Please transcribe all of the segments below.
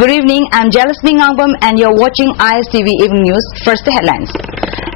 Good evening, I'm Jalasmi Ngangbam and you're watching ISTV Evening News. First the headlines.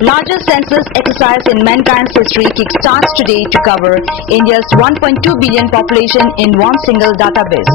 Largest census exercise in mankind's history kickstarts today to cover India's 1.2 billion population in one single database.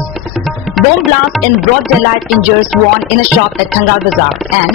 Bomb blast in broad daylight injures one in a shop at Thangal Bazaar. And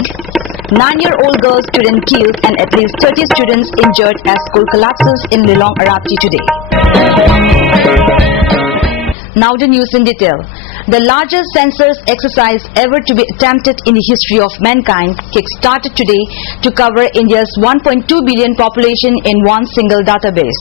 9-year-old girl student killed and at least 30 students injured as school collapses in Lilong Arapti today. Now the news in detail. The largest census exercise ever to be attempted in the history of mankind kick-started today to cover India's 1.2 billion population in one single database.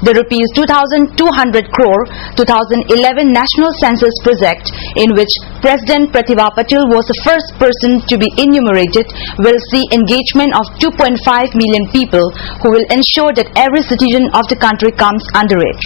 The Rs 2,200 crore 2011 National Census Project, in which President Pratibha Patil was the first person to be enumerated, will see engagement of 2.5 million people who will ensure that every citizen of the country comes under it.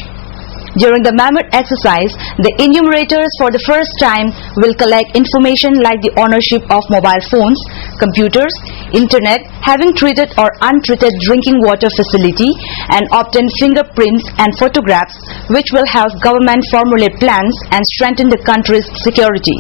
During the mammoth exercise, the enumerators for the first time will collect information like the ownership of mobile phones, computers, internet, having treated or untreated drinking water facility, and obtain fingerprints and photographs, which will help government formulate plans and strengthen the country's security.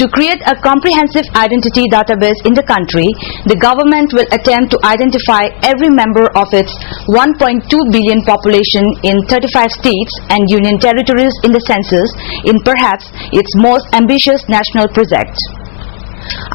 To create a comprehensive identity database in the country, the government will attempt to identify every member of its 1.2 billion population in 35 states and union territories in the census in perhaps its most ambitious national project.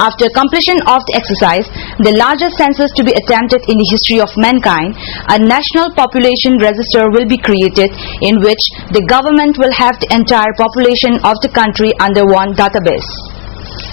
After completion of the exercise, the largest census to be attempted in the history of mankind, a national population register will be created in which the government will have the entire population of the country under one database.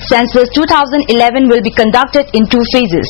Census 2011 will be conducted in two phases.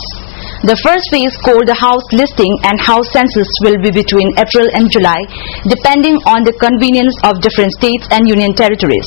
The first phase, called the house listing and house census, will be between April and July, depending on the convenience of different states and union territories.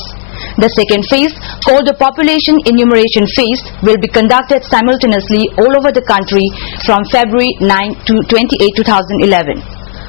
The second phase, called the population enumeration phase, will be conducted simultaneously all over the country from February 9 to 28, 2011.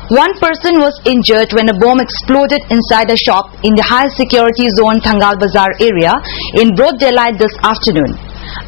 One person was injured when a bomb exploded inside a shop in the high security zone Thangal Bazaar area in broad daylight this afternoon.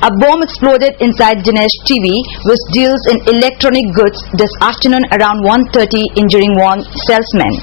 A bomb exploded inside Dinesh TV, which deals in electronic goods, this afternoon around 1:30, injuring one salesman.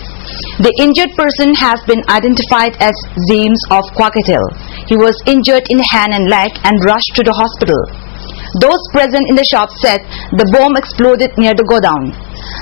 The injured person has been identified as James of Quaketel. He was injured in hand and leg and rushed to the hospital. Those present in the shop said the bomb exploded near the godown.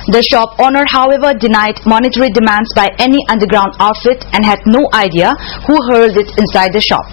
The shop owner, however, denied monetary demands by any underground outfit and had no idea who hurled it inside the shop.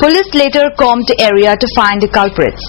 Police later combed the area to find the culprits.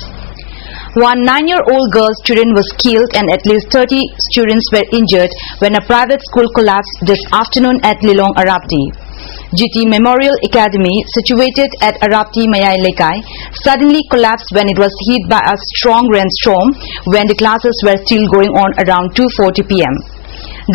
One 9-year-old girl student was killed and at least 30 students were injured when a private school collapsed this afternoon at Lilong Arapti. GT Memorial Academy, situated at Arapti Mayai Lekai, suddenly collapsed when it was hit by a strong rainstorm when the classes were still going on around 2:40 p.m.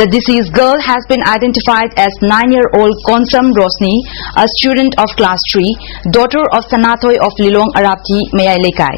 The deceased girl has been identified as 9-year-old Konsam Rosni, a student of class 3, daughter of Sanathoy of Lilong Arapti Mayai Lekai.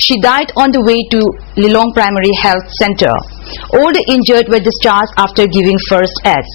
She died on the way to Lilong Primary Health Center. All the injured were discharged after giving first aid.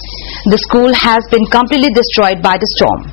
The school has been completely destroyed by the storm.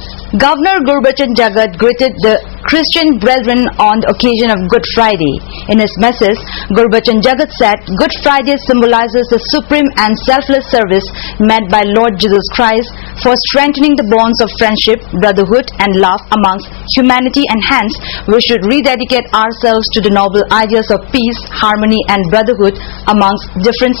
Governor Gurbachan Jagat greeted the Christian brethren on the occasion of Good Friday. In his message, Gurbachan Jagat said, Good Friday symbolizes the supreme and selfless service made by Lord Jesus Christ for strengthening the bonds of friendship, brotherhood and love amongst humanity, and hence we should rededicate ourselves to the noble ideas of peace, harmony and brotherhood amongst different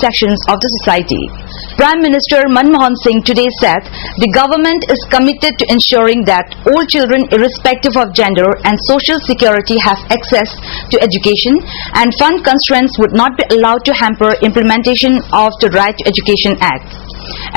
sections of the society. Prime Minister Manmohan Singh today said the government is committed to ensuring that all children, irrespective of gender and social security, have access to education, and fund constraints would not be allowed to hamper implementation of the Right to Education Act.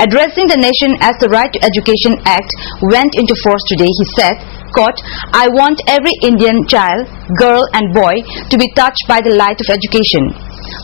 Addressing the nation as the Right to Education Act went into force today, he said, quote, I want every Indian child, girl and boy to be touched by the light of education.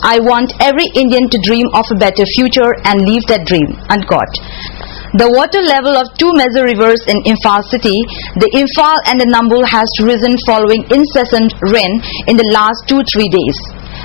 I want every Indian to dream of a better future and live that dream, unquote. The water level of two major rivers in Imphal city, the Imphal and the Nambul, has risen following incessant rain in the last 2-3 days.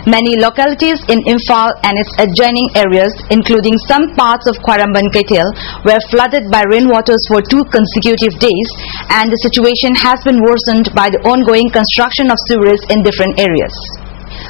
Many localities in Imphal and its adjoining areas, including some parts of Khwaramban Kaitel, were flooded by rainwaters for 2 consecutive days, and the situation has been worsened by the ongoing construction of sewers in different areas.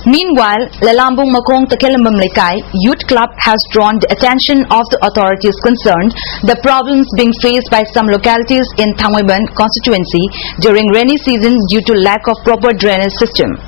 Meanwhile, Lalambung Makong Takelambam Lekai Youth Club has drawn the attention of the authorities concerned the problems being faced by some localities in Thangweban constituency during rainy season due to lack of proper drainage system.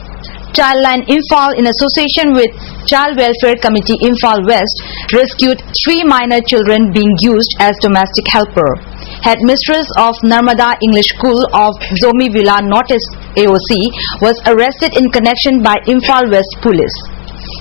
Childline Imphal, in association with Child Welfare Committee Imphal West, rescued 3 minor children being used as domestic helper. Headmistress of Narmada English School of Zomi Villa Notice AOC was arrested in connection by Imphal West Police.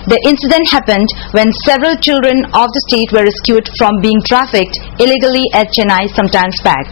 The incident happened when several children of the state were rescued from being trafficked illegally at Chennai some time back.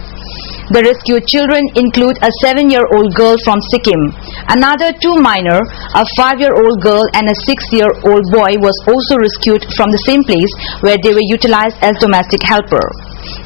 The rescued children include a 7-year-old girl from Sikkim. Another 2 minor, a 5-year-old girl and a 6-year-old boy was also rescued from the same place where they were utilized as domestic helper.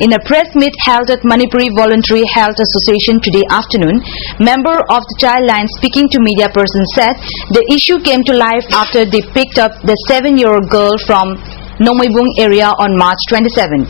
In a press meet held at Manipuri Voluntary Health Association today afternoon, member of the child line speaking to media person said the issue came to life after they picked up the 7-year-old girl from Nomaibung area on March 27.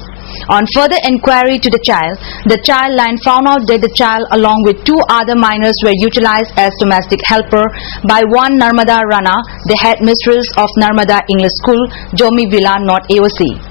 On further inquiry to the child line found out that the child along with 2 other minors were utilized as domestic helper by one Narmada Rana, the headmistress of Narmada English School, Zomi Villa North AOC.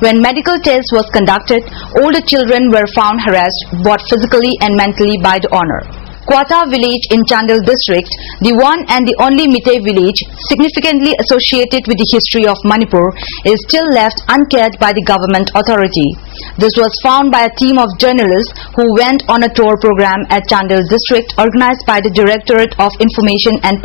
When medical tests was conducted, all the children were found harassed both physically and mentally by the owner. Kwata village in Chandel district, the one and the only Mite village significantly associated with the history of Manipur, is still left uncared by the government authority. This was found by a team of journalists who went on a tour program at Chandel district organized by the Directorate of Information and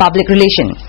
Public Relations.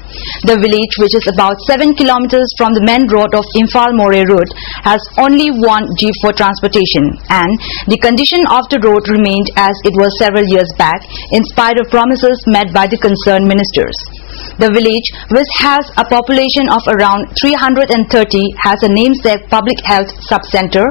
The village, which is about 7 kilometers from the main road of Imphal-More road, has only one jeep for transportation, and the condition of the road remained as it was several years back in spite of promises made by the concerned ministers. The village, which has a population of around 330, has a namesake public health sub-center.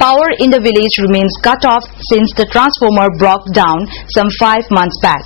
Power in the village remains cut off since the transformer broke down some 5 months back.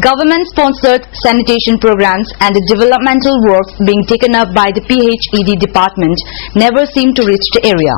Government-sponsored sanitation programs and the developmental work being taken up by the PHED department never seemed to reach the area.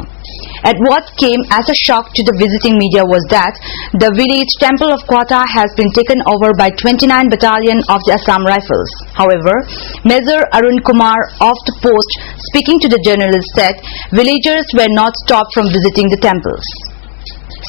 At what came as a shock to the visiting media was that the village temple of Kwata has been taken over by 29 Battalion of the Assam Rifles. However, Major Arun Kumar of the post speaking to the journalist said villagers were not stopped from visiting the temples.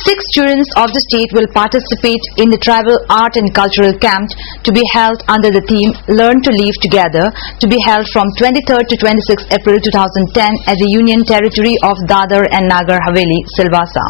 6 students of the state will participate in the tribal art and cultural camp to be held under the theme Learn to Live Together, to be held from 23rd to 26th April 2010 at the Union Territory of Dadar and Nagar Haveli, Silvassa.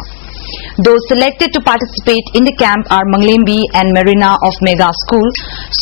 Those selected to participate in the camp are Manglembi and Marina of Mega School,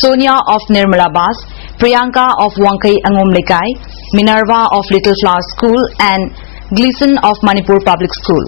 Sonia of Nirmala Bas, Priyanka of Wangkai Angom Lekai, Minerva of Little Flower School and Gleason of Manipur Public School.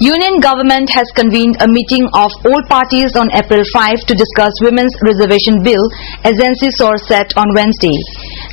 Union government has convened a meeting of all parties on April 5 to discuss Women's Reservation Bill, agency source said on Wednesday.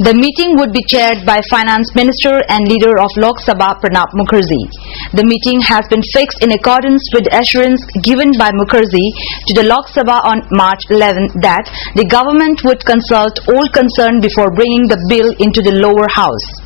The meeting would be chaired by Finance Minister and Leader of Lok Sabha Pranab Mukherjee. The meeting has been fixed in accordance with the assurance given by Mukherjee to the Lok Sabha on March 11 that the government would consult all concerned before bringing the bill into the lower house.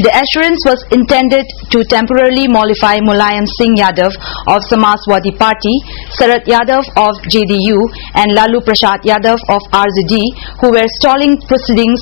The assurance was intended to temporarily mollify Mulayam Singh Yadav of Samaswadi Party, Sarat Yadav of JDU and Lalu Prasad Yadav of RJD, who were stalling proceedings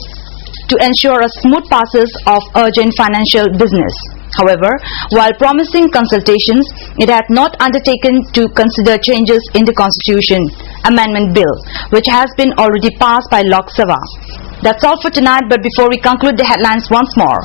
to ensure a smooth passage of urgent financial business. However, while promising consultations, it had not undertaken to consider changes in the Constitution Amendment Bill, which has been already passed by Lok Sabha. That's all for tonight, but before we conclude the headlines once more.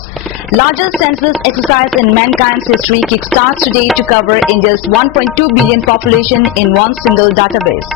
Largest census exercise in mankind's history kickstarts today to cover India's 1.2 billion population in one single database.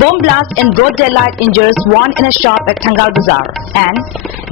Bomb blast in broad daylight injures one in a shop at Thangal Bazaar. And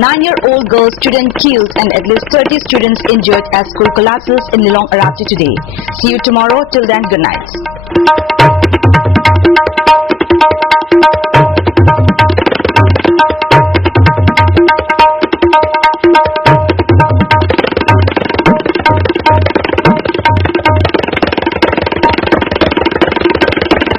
9-year-old girl student killed and at least 30 students injured as school collapses in Lilong Arati today. See you tomorrow. Till then, good night.